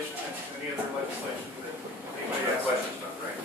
legislation and any other legislation that anybody has questions about, right?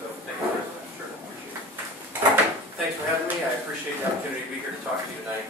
So, thank you very much. Sure, appreciate it. Thanks for having me. I appreciate the opportunity to be here to talk to you tonight.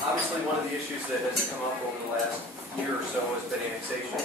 Obviously, one of the issues that has come up over the last year or so has been annexation.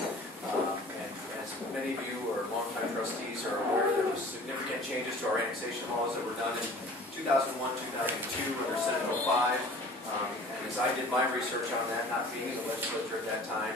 And as many of you or longtime trustees are aware, there were significant changes to our annexation laws that were done in 2001, 2002 under Senate Bill 5. And as I did my research on that, not being in the legislature at that time,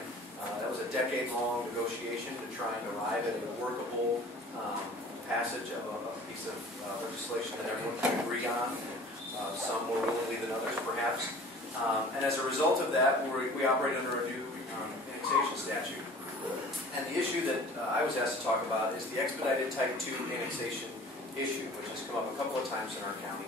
that was a decade-long negotiation to try and arrive at a workable passage of a piece of legislation that everyone could agree on. Some more willingly than others, perhaps. And as a result of that, we operate under a new annexation statute. And the issue that I was asked to talk about is the expedited Type 2 annexation issue, which has come up a couple of times in our county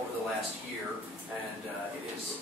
over the last year. And it is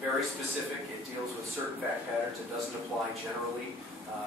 very specific. It deals with certain fact patterns. It doesn't apply generally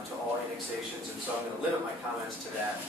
to all annexations, and so I'm going to limit my comments to that.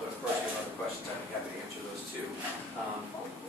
But of course, if you have other questions, I'd be happy to answer those too.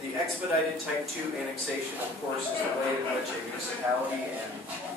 The expedited Type 2 annexation, of course, is the way in which a municipality and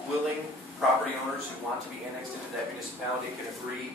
willing property owners who want to be annexed into that municipality can agree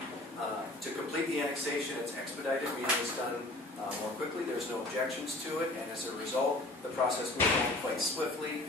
to complete the annexation. It's expedited, meaning it's done more quickly. There's no objections to it, and as a result, the process moves on quite swiftly,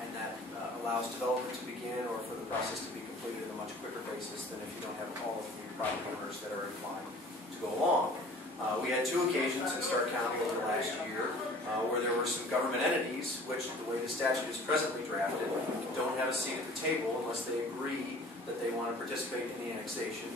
and that allows development to begin or for the process to be completed on a much quicker basis than if you don't have all of the property owners that are inclined to go along. We had two occasions in Stark County over the last year where there were some government entities, which the way the statute is presently drafted, don't have a seat at the table unless they agree that they want to participate in the annexation.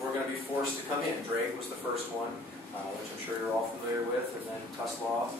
We're going to be forced to come in. Drake was the first one, which I'm sure you're all familiar with, and then Tuslaw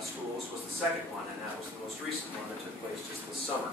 Schools was the second one, and that was the most recent one that took place just this summer.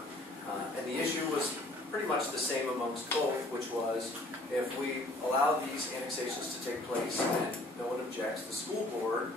And the issue was pretty much the same amongst both, which was if we allow these annexations to take place and no one objects, the school board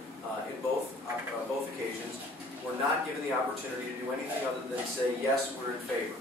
in both occasions were not given the opportunity to do anything other than say, yes, we're in favor.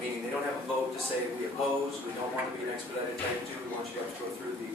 Meaning they don't have a vote to say we oppose, we don't want to be an expedited Type 2, we want you to have to go through the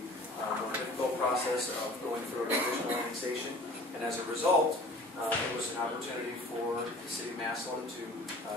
more difficult process of going through a conditional annexation. And as a result, it was an opportunity for the city of Massillon to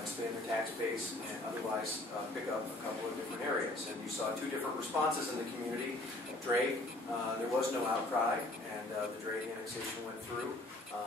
expand their tax base and otherwise pick up a couple of different areas. And you saw two different responses in the community. Drake, there was no outcry, and the Drake annexation went through.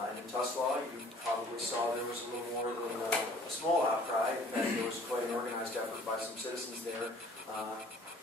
And in Tuslaw, you probably saw there was a little more than a small outcry. In fact, there was quite an organized effort by some citizens there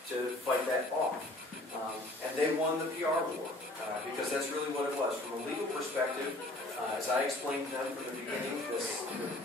to fight that off. And they won the PR war, because that's really what it was. From a legal perspective, as I explained to them from the beginning, the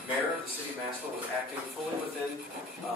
mayor of the city of Massillon was acting fully within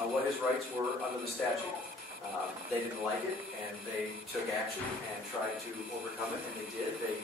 what his rights were under the statute. They didn't like it, and they took action and tried to overcome it, and they did. They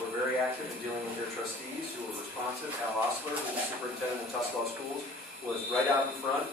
were very active in dealing with their trustees who were responsive. Al Osler, who was superintendent of Tuslaw Schools, was right out in front,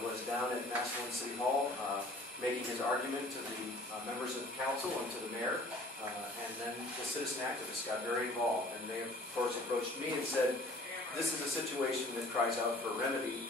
was down at Massillon City Hall, making his argument to the members of the council and to the mayor. And then the citizen activists got very involved, and they, of course, approached me and said, this is a situation that cries out for a remedy.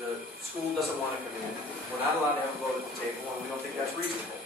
The school doesn't want to come in. We're not allowed to have a vote at the table, and we don't think that's reasonable.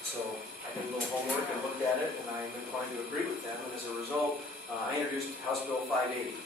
So I did a little homework and looked at it, and I'm inclined to agree with them. And as a result, I introduced House Bill 580.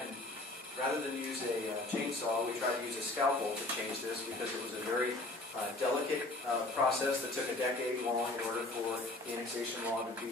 And rather than use a chainsaw, we tried to use a scalpel to change this because it was a very delicate process that took a decade long in order for the annexation law to be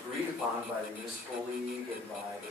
agreed upon by the Municipal League and by the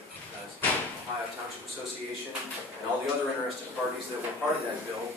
Ohio Township Association and all the other interested parties that were part of that bill.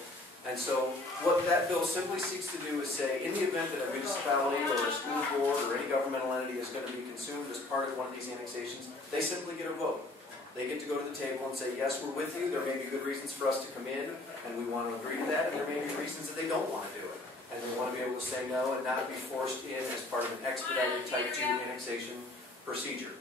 And so what that bill simply seeks to do is say, in the event that a municipality or a school board or any governmental entity is going to be consumed as part of one of these annexations, they simply get a vote. They get to go to the table and say, yes, we're with you. There may be good reasons for us to come in, and we want to agree to that. And there may be reasons that they don't want to do it. And they want to be able to say no and not be forced in as part of an expedited Type 2 annexation procedure.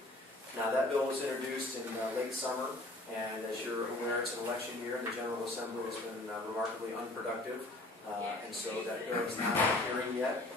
Now, that bill was introduced in late summer, and as you're aware, it's an election year, and the General Assembly has been remarkably unproductive. And so that bill is not hearing yet.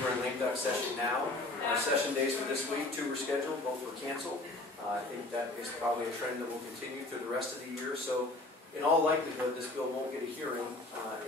We're in lame duck session now. Our session days for this week, 2 were scheduled, both were canceled. I think that is probably a trend that will continue through the rest of the year. So, in all likelihood, this bill won't get a hearing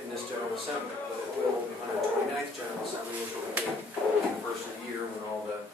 in this General Assembly, but it will on the 29th General Assembly, which will begin in the first of the year when all the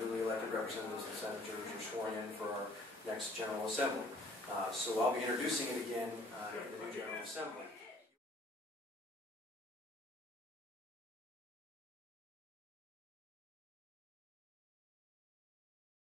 newly elected representatives and senators are sworn in for our next General Assembly. So I'll be introducing it again in the new General Assembly.